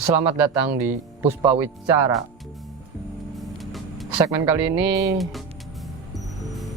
Selamat datang di Puspa Wicara. Segmen kali ini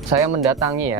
saya mendatangi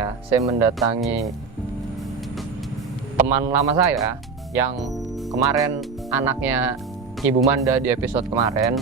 teman lama saya yang kemarin anaknya Ibu Manda di episode kemarin.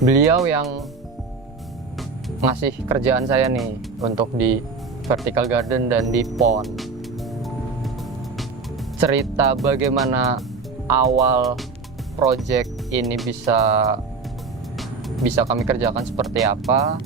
Beliau yang ngasih kerjaan saya nih untuk di vertical garden dan di pond. Cerita bagaimana awal project ini bisa kami kerjakan seperti apa,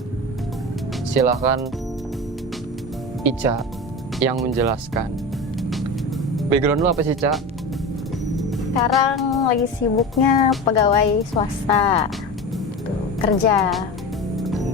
silahkan Ica yang menjelaskan. Background lu apa sih, Ca? Sekarang lagi sibuknya pegawai swasta, kerja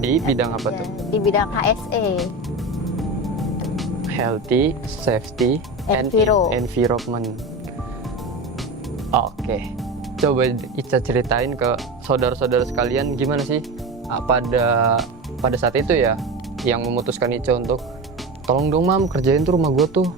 Di bidang apa tuh? di bidang HSE. Healthy, Safety, and Environment. Oke, coba Ica ceritain ke saudara-saudara sekalian gimana sih pada saat itu ya yang memutuskan Ica untuk tolong dong Mam kerjain tuh rumah gua tuh,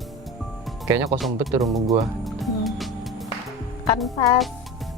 kayaknya kosong betul rumah gua. Kan pas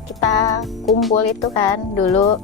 kita kumpul itu kan dulu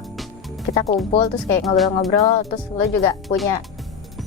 kita kumpul terus kayak ngobrol-ngobrol, terus lo juga punya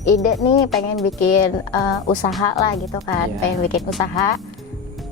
ide nih pengen bikin usaha lah gitu kan. Iya. Pengen bikin usaha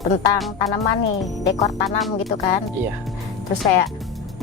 tentang tanaman nih, dekor tanam gitu kan. Iya. Terus kayak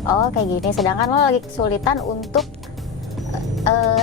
oh kayak gini, sedangkan lo lagi kesulitan untuk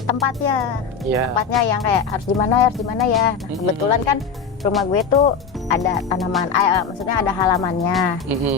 tempatnya Iya. tempatnya yang kayak harus di mana ya. Nah, kebetulan kan rumah gue tuh ada tanaman, maksudnya ada halamannya,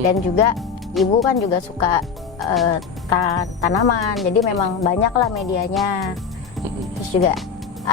dan juga ibu kan juga suka tanaman, jadi memang banyak lah medianya. Terus juga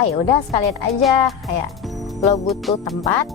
ya udah sekalian aja kayak lo butuh tempat,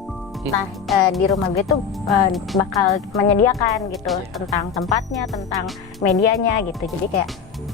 nah di rumah gue tuh bakal menyediakan gitu tentang tempatnya, tentang medianya gitu. Jadi kayak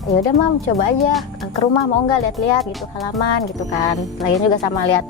ya udah Mam coba aja ke rumah, mau nggak lihat-lihat gitu halaman gitu kan. Lagian juga sama lihat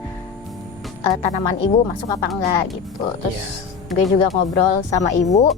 tanaman ibu masuk apa enggak gitu. Terus gue juga ngobrol sama ibu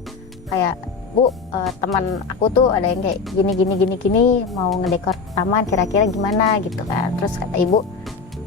kayak Bu, teman aku tuh ada yang kayak gini mau ngedekor taman, kira-kira gimana gitu kan. Terus kata ibu,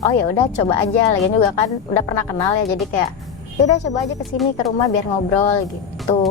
oh ya udah coba aja, lagian juga kan udah pernah kenal ya, jadi kayak ya udah coba aja kesini ke rumah biar ngobrol gitu.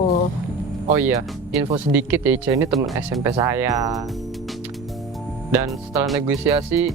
Oh iya, info sedikit ya, Ica ini teman SMP saya. Dan setelah negosiasi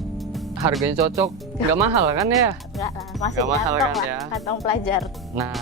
harganya cocok, nggak mahal kan ya? Enggak lah, masih Nggak mahal kantong kan lah, ya? kantong pelajar. Nah,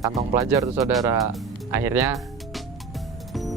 kantong pelajar tuh saudara. Akhirnya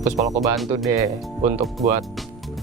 Puspa Loko bantu deh untuk buat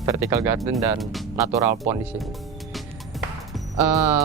vertical garden dan natural pond di sini.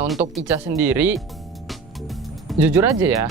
Untuk Ica sendiri, jujur aja ya,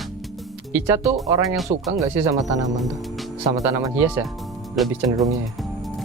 Ica tuh orang yang suka nggak sih sama tanaman tuh? Sama tanaman hias ya? Lebih cenderungnya ya?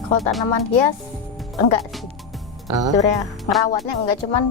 Kalau tanaman hias enggak sih. Sebenarnya ngerawatnya enggak, cuman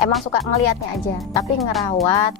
emang suka ngelihatnya aja. Tapi ngerawat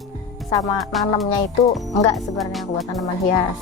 sama nanamnya itu enggak sebenarnya buat tanaman hias.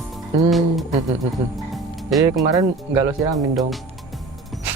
Jadi kemarin nggak lo siramin dong?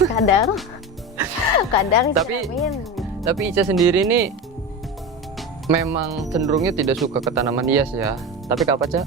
Kadang Tapi- siramin. Tapi Ica sendiri nih memang cenderungnya tidak suka ke tanaman hias ya. Tapi ke apa, Ca?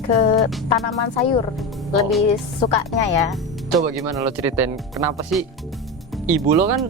Ke tanaman sayur lebih sukanya ya. Coba gimana lo ceritain, kenapa sih ibu lo kan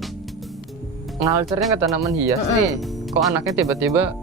ngalcernya ke tanaman hias nih, kok anaknya tiba-tiba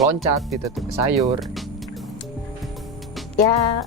loncat gitu tuh ke sayur? Ya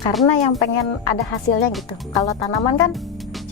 karena yang pengen ada hasilnya gitu. Kalau tanaman kan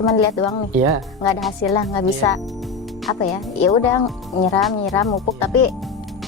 cuman lihat doang nih, Iya. nggak ada hasilnya, nggak bisa apa ya. Ya udah nyiram pupuk tapi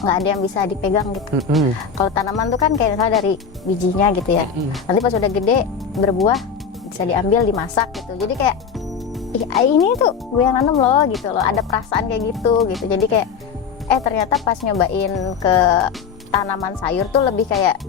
nggak ada yang bisa dipegang gitu. Kalau tanaman tuh kan kayak misalnya dari bijinya gitu ya. Nanti pas udah gede berbuah bisa diambil dimasak gitu. Jadi kayak ini tuh gue yang nanam loh gitu loh. Ada perasaan kayak gitu. Jadi kayak ternyata pas nyobain ke tanaman sayur tuh lebih kayak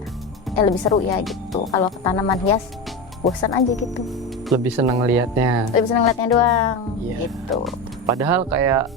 lebih seru ya gitu. Kalau ke tanaman hias bosan aja gitu. Lebih seneng ngeliatnya. Lebih seneng ngeliatnya doang Iya. gitu. Padahal kayak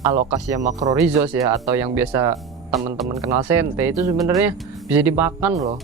alokasia macrorhizos ya, atau yang biasa teman-teman kenal sente, itu sebenarnya bisa dimakan loh.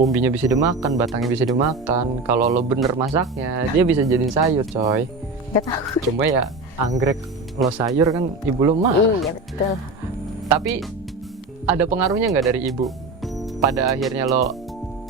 Umbinya bisa dimakan, batangnya bisa dimakan. Kalau lo bener masaknya, dia bisa jadiin sayur, coy. Gak tahu. Cuma ya anggrek lo sayur kan ibu lo mah. Iya betul. Tapi ada pengaruhnya nggak dari ibu? Pada akhirnya lo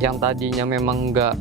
yang tadinya memang nggak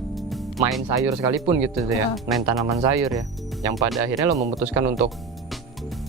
main sayur sekalipun gitu tuh ya, main tanaman sayur ya, yang pada akhirnya lo memutuskan untuk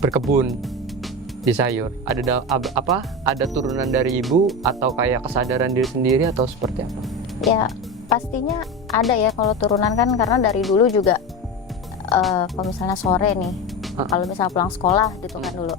berkebun di sayur. Ada turunan dari ibu atau kayak kesadaran diri sendiri atau seperti apa? Ya Pastinya ada ya kalau turunan kan, karena dari dulu juga kalau misalnya sore nih, kalau misalnya pulang sekolah gitu kan dulu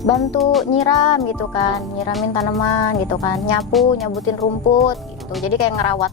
bantu nyiram gitu kan, nyiramin tanaman gitu kan, nyabutin rumput gitu. Jadi kayak ngerawat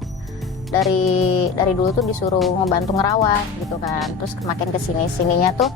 dari dulu tuh disuruh ngebantu ngerawat gitu kan. Terus makin kesini sininya tuh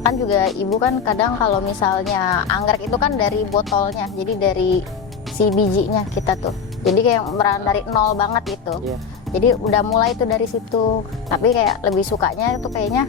kan juga ibu kan kadang kalau misalnya anggrek itu kan dari botolnya, jadi dari si bijinya kita tuh, jadi kayak dari nol banget gitu. Jadi udah mulai tuh dari situ, tapi kayak lebih sukanya itu kayaknya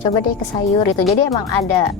coba deh ke sayur itu. Jadi emang ada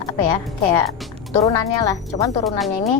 apa ya, kayak turunannya lah, cuman turunannya ini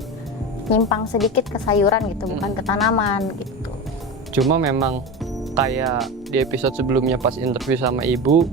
nyimpang sedikit ke sayuran gitu, bukan ke tanaman gitu. Cuma memang kayak di episode sebelumnya pas interview sama ibu,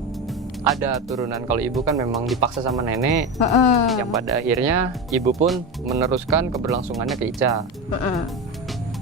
ada turunan. Kalau ibu kan memang dipaksa sama nenek, yang pada akhirnya ibu pun meneruskan keberlangsungannya ke Ica.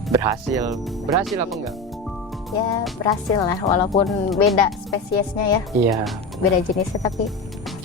Berhasil apa enggak? Ya berhasil lah, walaupun beda spesiesnya ya. Iya. Beda jenisnya tapi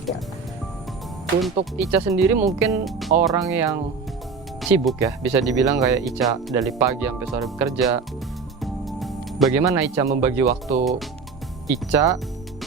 berhasil. Untuk Ica sendiri mungkin orang yang sibuk ya, bisa dibilang kayak Ica dari pagi sampai sore bekerja. Bagaimana Ica membagi waktu Ica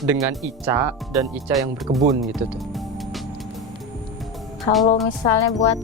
dengan Ica dan Ica yang berkebun gitu tuh? Kalau misalnya buat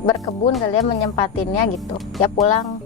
berkebun kalian menyempatinnya gitu, ya pulang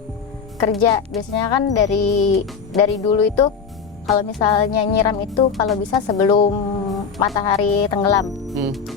kerja biasanya kan dari dulu itu kalau misalnya nyiram itu kalau bisa sebelum matahari tenggelam.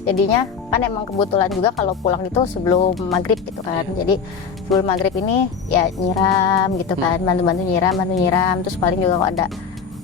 Jadinya kan emang kebetulan juga kalau pulang itu sebelum maghrib gitu kan. Jadi sebelum maghrib ini ya nyiram gitu kan, bantu nyiram. Terus paling juga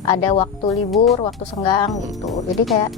ada waktu libur, waktu senggang gitu. Jadi kayak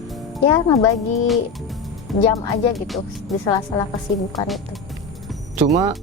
ya ngebagi jam aja gitu di sela-sela kesibukan itu. Cuma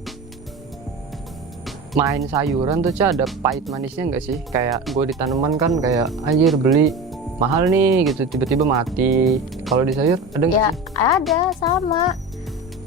main sayuran tuh ada pahit manisnya nggak sih? Kayak gue di tanaman kan kayak anjir beli mahal nih gitu, tiba-tiba mati. Kalau di sayur ada nggak ya, sih? Ada, sama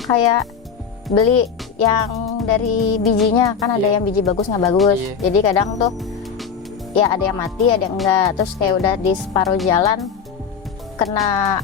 kayak beli yang dari bijinya kan, ada yang biji bagus nggak bagus. Jadi kadang tuh ya ada yang mati, ada yang enggak. Terus kayak udah di separuh jalan kena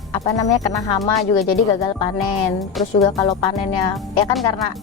kena hama juga, jadi gagal panen. Terus juga kalau panennya ya kan karena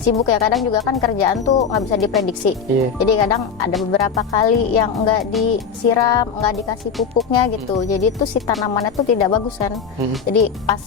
sibuk ya, kadang juga kan kerjaan tuh nggak bisa diprediksi. Jadi kadang ada beberapa kali yang nggak disiram, nggak dikasih pupuknya gitu. Jadi tuh si tanamannya tuh tidak bagus kan. Jadi pas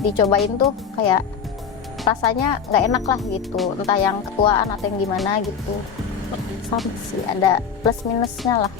dicobain tuh kayak rasanya nggak enak lah gitu, entah yang ketuaan atau yang gimana gitu. Sama sih, ada plus minusnya lah.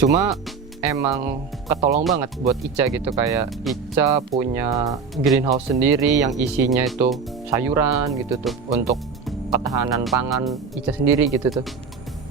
Cuma emang ketolong banget buat Ica gitu, kayak Ica punya greenhouse sendiri yang isinya itu sayuran gitu tuh, untuk ketahanan pangan Ica sendiri gitu tuh.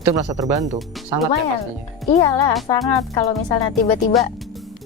Itu merasa terbantu sangat. Lumayan. Ya pastinya. Iyalah sangat, kalau misalnya tiba-tiba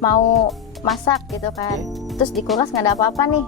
mau masak gitu kan, terus di kulkas nggak ada apa-apa nih,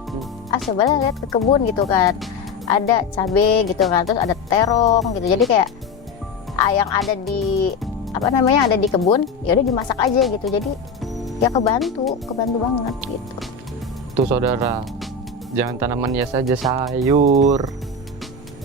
coba lihat ke kebun gitu kan, ada cabai gitu kan, terus ada terong gitu. Jadi kayak yang ada di ada di kebun ya udah dimasak aja gitu. Jadi ya kebantu banget gitu. Tuh saudara, jangan tanaman hias saja, sayur.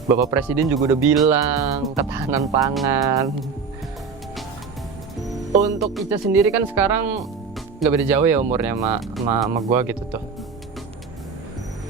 Bapak Presiden juga udah bilang ketahanan pangan. Untuk Ica sendiri kan sekarang nggak beda jauh ya umurnya sama gua gitu tuh.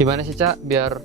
Gimana sih Ca biar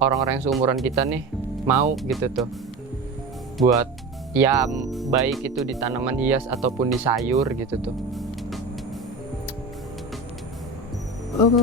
orang-orang yang seumuran kita nih mau gitu tuh buat ya baik itu di tanaman hias ataupun di sayur gitu tuh.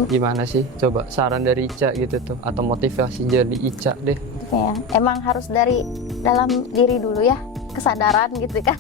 Gimana sih? Coba saran dari Ica gitu tuh, atau motivasi jadi Ica deh. Ya, emang harus dari dalam diri dulu ya, kesadaran gitu kan.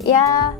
Ya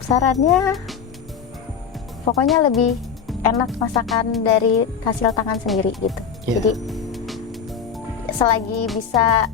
sarannya pokoknya lebih enak masakan dari hasil tangan sendiri gitu. Jadi selagi bisa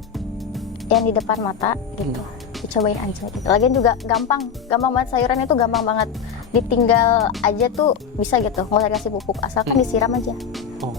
yang di depan mata gitu, dicobain aja gitu. Lagian juga gampang banget, sayuran itu gampang banget, ditinggal aja tuh bisa gitu, nggak usah dikasih pupuk, asalkan disiram aja.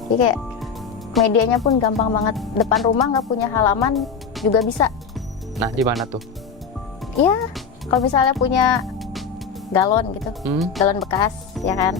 Jadi kayak medianya pun gampang banget, depan rumah nggak punya halaman juga bisa. Nah di mana tuh? Ya kalau misalnya punya galon gitu, galon bekas ya kan,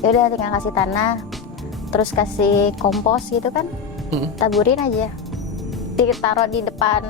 ya udah tinggal kasih tanah, terus kasih kompos gitu kan, taburin aja, ditaruh di depan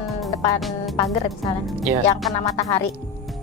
pagar misalnya, yang kena matahari.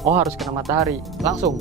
Oh harus kena matahari langsung?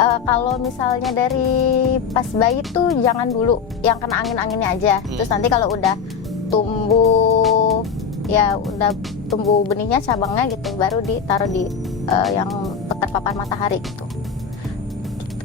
Kalau misalnya dari pas bayi tuh jangan dulu, yang kena angin-anginnya aja. Terus nanti kalau udah tumbuh ya udah tumbuh benihnya, cabangnya gitu, baru ditaruh di yang terpapar matahari gitu.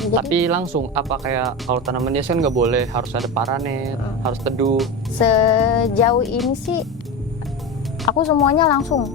Jadi, Tapi langsung apa kayak kalau tanaman hias kan nggak boleh, harus ada paranet, harus teduh. sejauh ini sih aku semuanya langsung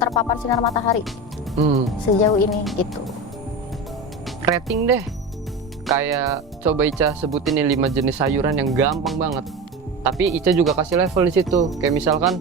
terpapar sinar matahari sejauh ini gitu. Rating deh. Kayak coba Ica sebutin nih 5 jenis sayuran yang gampang banget. Tapi Ica juga kasih level di situ. Kayak misalkan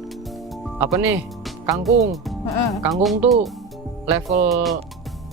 apa nih? Kangkung. Kangkung tuh level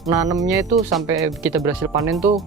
nanemnya itu sampai kita berhasil panen tuh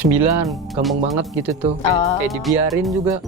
9, gampang banget gitu tuh. Kayak dibiarin juga.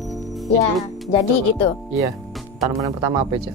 Ya, Hidup. jadi Coba. gitu. Iya. Tanaman yang pertama apa Ica?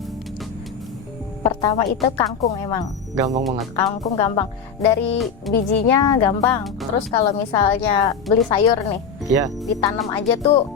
Pertama itu kangkung, emang Gampang banget. kangkung gampang. Dari bijinya gampang. Terus kalau misalnya beli sayur nih, Iya. ditanam aja tuh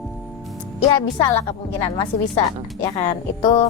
ya bisa lah, kemungkinan masih bisa, ya kan. Itu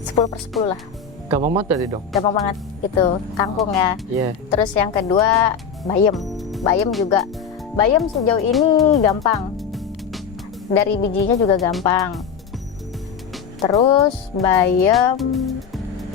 10/10 lah, Gampang banget tadi dong. gampang banget itu kangkung ya. Iya. Terus yang kedua bayam. Bayam juga, bayam sejauh ini gampang, dari bijinya juga gampang. Terus bayam,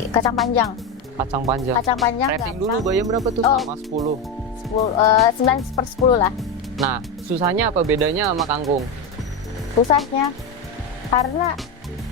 kacang panjang. Kacang panjang. Kacang panjang Rating dulu gampang. bayam berapa tuh? Oh. Sama 10. 9/10 lah. Nah, susahnya apa bedanya sama kangkung? Susahnya karena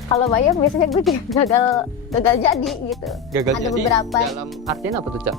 kalau bayam biasanya gue gagal jadi gitu. Gagal Ada jadi beberapa. dalam artian apa tuh, Cak?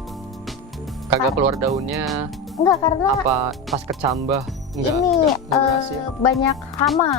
Kagak keluar daunnya, Enggak, karena apa pas kecambah? Enggak, ini enggak berhasil. banyak hama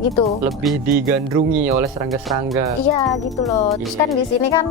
gitu. Lebih digandrungi oleh serangga-serangga. Iya gitu loh. Terus kan Iya. di sini kan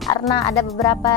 karena ada beberapa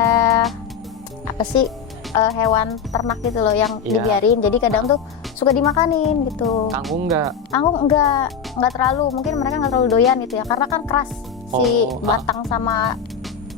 apa sih hewan ternak gitu loh yang Iya. dibiarin. Jadi kadang tuh suka dimakanin gitu. Kangkung enggak? Kangkung enggak terlalu. Mungkin mereka enggak terlalu doyan gitu ya. Karena kan keras si Oh, batang sama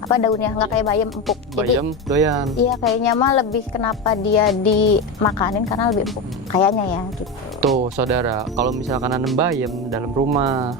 apa daunnya, nggak kayak bayam empuk. Jadi Bayam doyan. iya kayaknya mah lebih kenapa dia dimakanin karena lebih empuk. Kayaknya ya gitu. Tuh, saudara, kalau misalkan nanam bayam dalam rumah,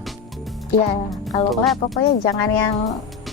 Ya kalau Tuh. nggak pokoknya jangan yang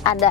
ada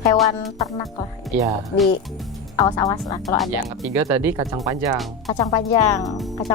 hewan ternak lah, ya. di awas-awas lah kalau ada. Yang ketiga tadi kacang panjang. Kacang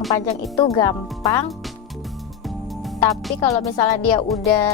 panjang itu gampang, tapi kalau misalnya dia udah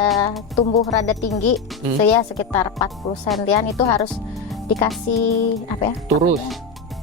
tumbuh rada tinggi, ya sekitar 40 sentian, itu harus dikasih apa ya? Turus.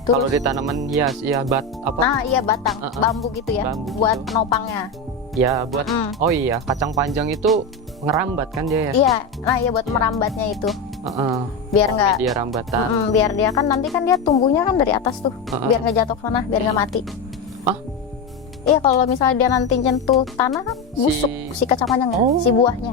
Turus. Kalau di tanaman hias, ya apa? Nah iya batang, bambu gitu ya, Bambu buat gitu. penopangnya. Ya buat. Oh iya, kacang panjang itu ngerambat kan dia ya? Iya, nah iya buat Iya. merambatnya itu, Heeh. biar nggak, Dia rambatan. biar dia kan nanti kan dia tumbuhnya kan dari atas tuh, biar nggak jatuh ke tanah, biar nggak mati. Hah? Iya, kalau misalnya dia nanti nyentuh tanah kan busuk si kacang panjangnya, si buahnya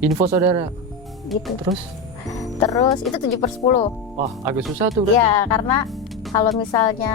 Info saudara. gitu. Terus, itu 7/10. wah agak susah tuh berarti. Ya karena kalau misalnya,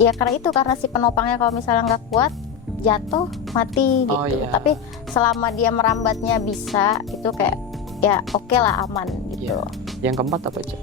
ya karena si penopangnya kalau misalnya nggak kuat, jatuh mati gitu. Oh, iya. Tapi selama dia merambatnya bisa, itu kayak ya oke lah, aman gitu. Iya. Yang keempat apa Cak?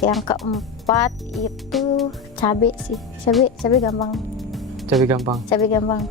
Yang keempat itu cabe sih. Cabe gampang. Cabai gampang. Cabe gampang.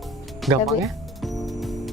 Gampangnya?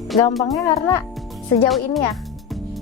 Gampangnya karena sejauh ini ya,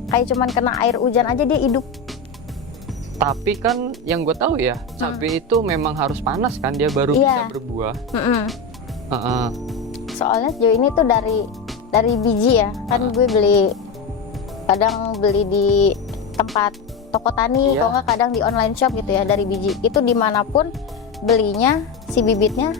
kayak cuman kena air hujan aja dia hidup. Tapi kan yang gue tahu ya, cabai itu memang harus panas kan, dia baru bisa Iya. berbuah. Mm-mm. Soalnya sejauh ini tuh dari biji ya, kan gue kadang beli di tempat toko tani, Iya. kalau nggak kadang di online shop gitu ya, dari biji. Itu dimanapun belinya, si bibitnya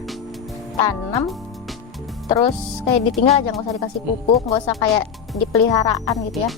tanam, terus kayak ditinggal aja, nggak usah dikasih pupuk, nggak usah kayak dipeliharaan gitu ya.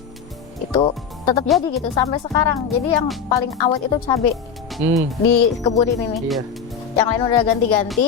Itu tetap jadi gitu sampai sekarang. Jadi yang paling awet itu cabe di kebun ini nih. Iya. Yang lain udah ganti-ganti,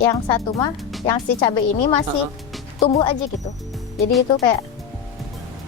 yang satu mah, yang si cabe ini masih tumbuh aja gitu. Jadi itu kayak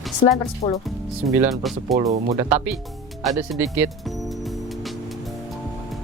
9/10. 9/10 mudah, tapi ada sedikit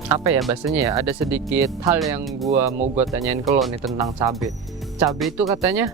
apa ya bahasanya ya, ada sedikit hal yang mau gua tanyain ke lo nih tentang cabai. Cabai itu katanya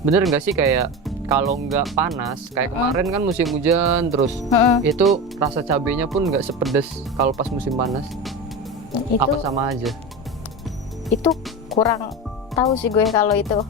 bener nggak sih, kayak kalau nggak panas kayak kemarin kan musim hujan terus, itu rasa cabainya pun nggak sepedes kalau pas musim panas? Itu Apa sama aja? itu kurang tahu sih gue kalau itu.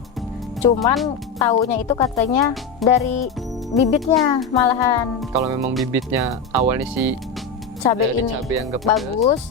Cuman taunya itu katanya dari bibitnya malahan. Kalau memang bibitnya awalnya si Cabai dari ini cabai yang nggak pedas. bagus,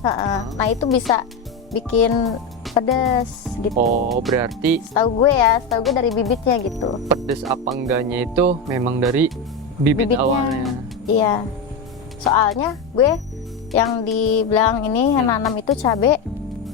nah itu bisa bikin pedes gitu. Oh, berarti Setahu gue dari bibitnya gitu. pedes apa enggaknya itu memang dari bibit Bibitnya. awalnya. Iya. Soalnya gue yang dibilang ini yang nanam itu cabe,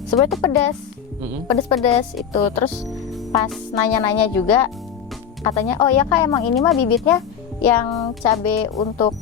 sebenarnya itu pedes. Mm-mm. Pedes-pedes itu. Terus pas nanya-nanya juga katanya, oh ya kak emang ini mah bibitnya yang cabe untuk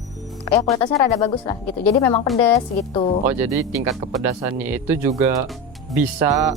ya kualitasnya rada bagus lah gitu, jadi memang pedes gitu. Oh, jadi tingkat kepedasannya itu juga bisa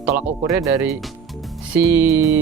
tolak ukurnya dari si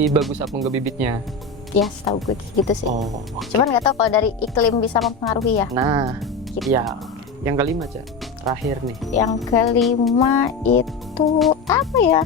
bagus apa enggak bibitnya. Ya setahu gue gitu sih. Oh, Cuman nggak tahu kalau dari iklim bisa mempengaruhi ya. nah, Gitu. ya, yang kelima Ca, terakhir nih. Yang kelima itu apa ya,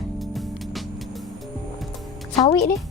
sawi deh.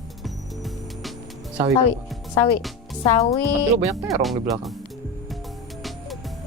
Sawi. Sawi, Sawi. sawi. Tapi lo banyak terong di belakang.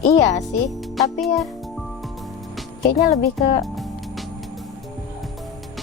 Iya sih, tapi ya kayaknya lebih ke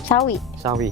sawi.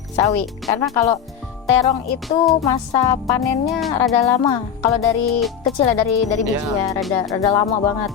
Sawi. Karena kalau terong itu masa panennya rada lama. Kalau dari kecil ya, dari biji Iya. ya, rada lama banget.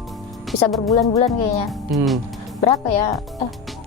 Bisa berbulan-bulan kayaknya. Berapa ya?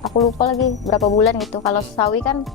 Aku lupa lagi berapa bulan gitu. Kalau sawi kan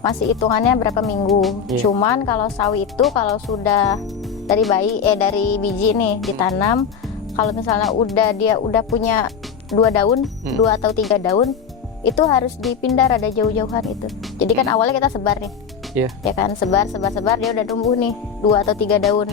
masih hitungannya berapa minggu. Iya. Cuman kalau sawi itu kalau sudah dari dari biji nih ditanam, kalau misalnya dia udah punya 2 daun, 2 atau 3 daun, itu harus dipindah rada jauh-jauhan itu. Jadi kan awalnya kita sebar nih. Iya. Ya kan, sebar dia udah tumbuh nih 2 atau 3 daun.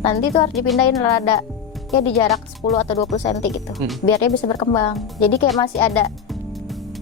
Nanti tuh harus dipindahin rada ya di jarak 10 atau 20 cm gitu. Biar dia bisa berkembang. Jadi kayak masih ada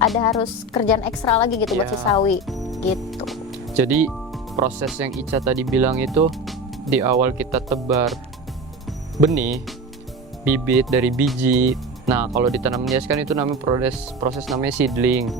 harus kerjaan ekstra lagi gitu buat Iya. si sawi gitu. Jadi proses yang Ica tadi bilang itu di awal kita tebar benih, bibit dari biji. Nah, kalau ditanam hias kan itu namanya proses namanya seedling.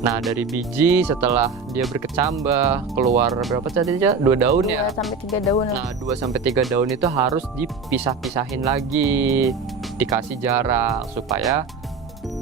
Nah, dari biji setelah dia berkecambah keluar berapa tadi aja? 2 daun 2 ya. sampai 3 daun lah. Nah, 2 sampai 3 daun itu harus dipisah-pisahin lagi, dikasih jarak supaya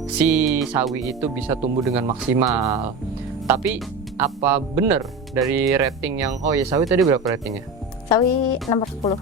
si sawi itu bisa tumbuh dengan maksimal. Tapi apa bener dari rating yang sawi tadi berapa ratingnya? Sawi nomor 10.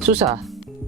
Susah,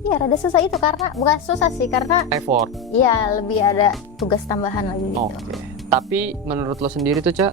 Iya, rada susah itu karena bukan susah sih, karena effort. ya lebih ada tugas tambahan lagi gitu. Oke. Tapi menurut lo sendiri tuh, Cak,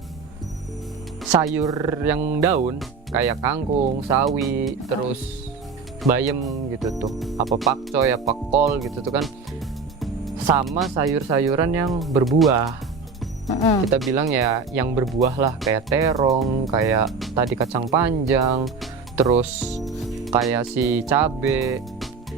sayur yang daun kayak kangkung, sawi, terus bayam gitu tuh, apa pakcoy, apa kol gitu tuh kan, sama sayur-sayuran yang berbuah. Kita bilang ya yang berbuah lah, kayak terong, kayak tadi kacang panjang, terus kayak si cabe,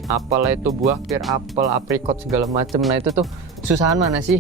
apalah itu buah pir, apel, aprikot segala macem. Nah itu tuh susahan mana sih?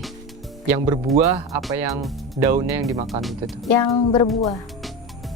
Yang berbuah apa yang daunnya yang dimakan itu tuh? Yang berbuah.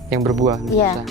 Yang berbuah lebih Iya. susah.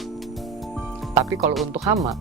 Tapi kalau untuk hama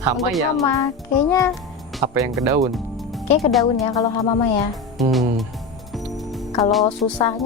Untuk yang hama kayaknya apa yang ke daun? kayak ke daun ya kalau hama mah ya. Kalau susah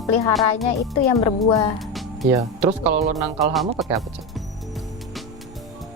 peliharanya itu yang berbuah. Iya. Terus kalau lo nangkal hama pakai apa, Cak?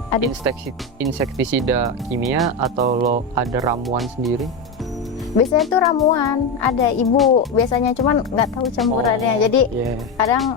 Aduh, Insektisida kimia atau lo ada ramuan sendiri? biasanya tuh ramuan, ada ibu biasanya, cuman nggak tahu campurannya. Jadi Iya. kadang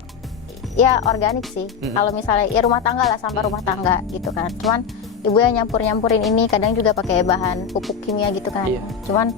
ya organik sih. Mm-mm. Kalau misalnya ya rumah tangga lah, sampah rumah tangga gitu kan. Cuman ibu yang nyampurin ini, kadang juga pakai bahan pupuk kimia gitu kan. Iya. Cuman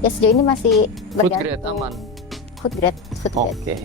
ya sejauh ini masih Food bergantung. grade aman. Food grade. Oke.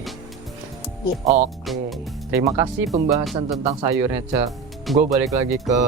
Gitu. Oke. Terima kasih pembahasan tentang sayurnya, Cak. Gue balik lagi ke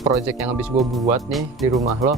project yang habis gue buat nih di rumah lo.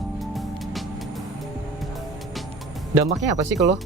Dampaknya apa sih ke lo?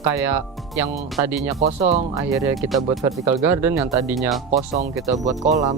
Kayak yang tadinya kosong, akhirnya kita buat vertical garden, yang tadinya kosong kita buat kolam.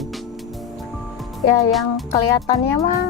Ya yang kelihatannya mah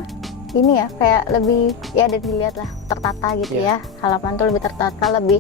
ini ya kayak lebih ya dari dilihat lah tertata gitu Iya. ya. Halaman tuh lebih tertata, lebih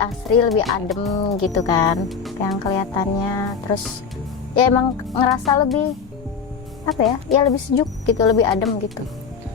asri, lebih adem gitu kan. Yang kelihatannya, terus ya emang ngerasa lebih apa ya? Ya lebih sejuk gitu, lebih adem gitu.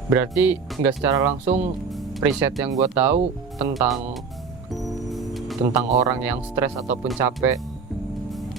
Berarti nggak secara langsung preset yang gue tahu tentang orang yang stres ataupun capek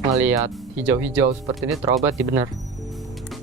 ngelihat hijau-hijau seperti ini terobati, bener?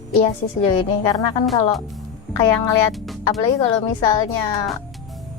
Iya sih sejauh ini, karena kan kalau kayak ngelihat, apalagi kalau misalnya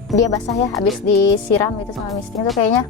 dia basah ya habis disiram gitu sama misting tuh kayaknya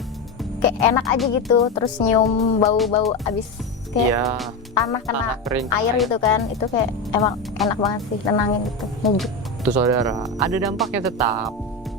kayak enak aja gitu, terus nyium bau-bau abis kayak Iya. tanah kena Tanah kering, air air. gitu kan, itu kayak emang enak banget sih, tenangin gitu, nyejuk. Tuh saudara, ada dampaknya tetap.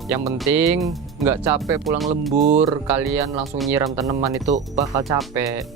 Yang penting nggak capek pulang lembur, kalian langsung nyiram tanaman itu bakal capek,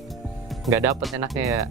nggak dapet enaknya ya.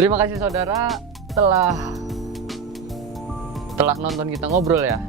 Terima kasih saudara telah nonton kita ngobrol ya.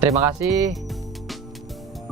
Terima kasih.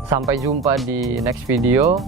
Sampai jumpa di next video.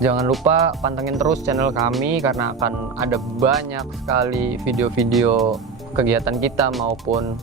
Jangan lupa pantengin terus channel kami karena akan ada banyak sekali video-video kegiatan kita maupun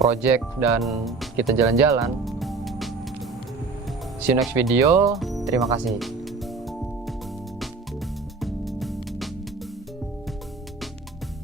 project dan kita jalan-jalan. See you next video. Terima kasih.